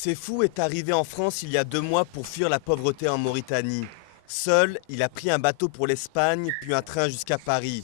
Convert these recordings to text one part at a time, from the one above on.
Sefou est arrivé en France il y a 2 mois pour fuir la pauvreté en Mauritanie. Seul, il a pris un bateau pour l'Espagne, puis un train jusqu'à Paris.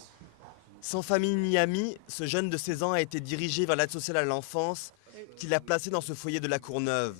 Sans famille ni amis, ce jeune de 16 ans a été dirigé vers l'aide sociale à l'enfance qui l'a placé dans ce foyer de la Courneuve.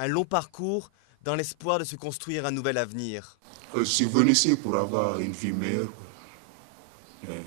Un long parcours dans l'espoir de se construire un nouvel avenir. Je suis venu ici pour avoir une vie meilleure, quoi. Mais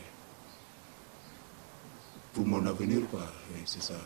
pour mon avenir, quoi. C'est ça.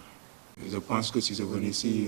Je pense que si je venais ici,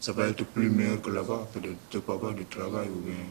ça va être plus meilleur que là-bas. Peut-être je peux avoir du travail ou bien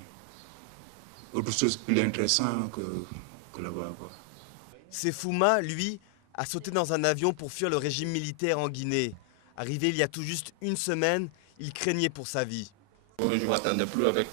autre chose plus intéressant que là-bas, quoi. Sefouma, lui, a sauté dans un avion pour fuir le régime militaire en Guinée. Arrivé il y a tout juste une semaine, il craignait pour sa vie. Je ne m'attendais plus avec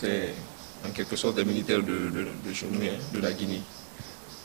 en quelque sorte des militaires de chez nous, de la Guinée.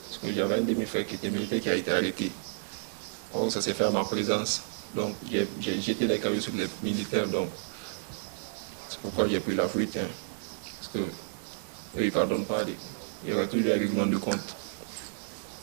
Parce qu'il y avait un demi-frère qui était militaire qui a été arrêté. Donc ça s'est fait à ma présence. Donc j'ai jeté les cailloux sur les militaires. Donc c'est pourquoi j'ai pris la fuite. Parce que eux, ils ne pardonnent pas. Il y aura toujours des règlements de compte.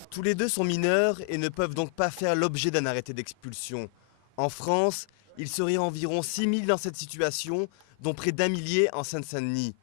Tous les deux sont mineurs et ne peuvent donc pas faire l'objet d'un arrêté d'expulsion. En France, il serait environ 6 000 dans cette situation, dont près d'1 millier en Seine-Saint-Denis.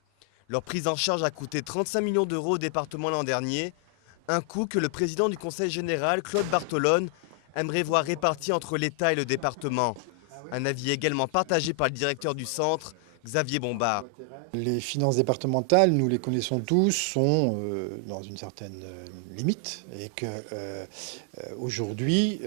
Leur prise en charge a coûté 35 millions d'euros au département l'an dernier, un coût que le président du Conseil général, Claude Bartolone, aimerait voir réparti entre l'État et le département. Un avis également partagé par le directeur du centre, Xavier Bombard. Les finances départementales, nous les connaissons tous, sont dans une certaine limite et qu'aujourd'hui,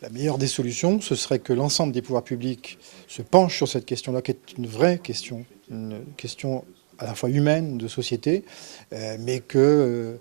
la meilleure des solutions, ce serait que l'ensemble des pouvoirs publics se penchent sur cette question-là, qui est une vraie question, une question à la fois humaine, de société, mais qui ne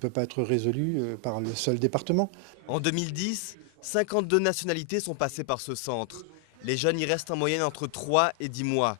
peut pas être résolue par le seul département. En 2010, 52 nationalités sont passées par ce centre. Les jeunes y restent en moyenne entre 3 et 10 mois.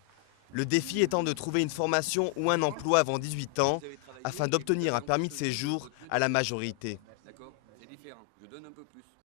Le défi étant de trouver une formation ou un emploi avant 18 ans afin d'obtenir un permis de séjour à la majorité.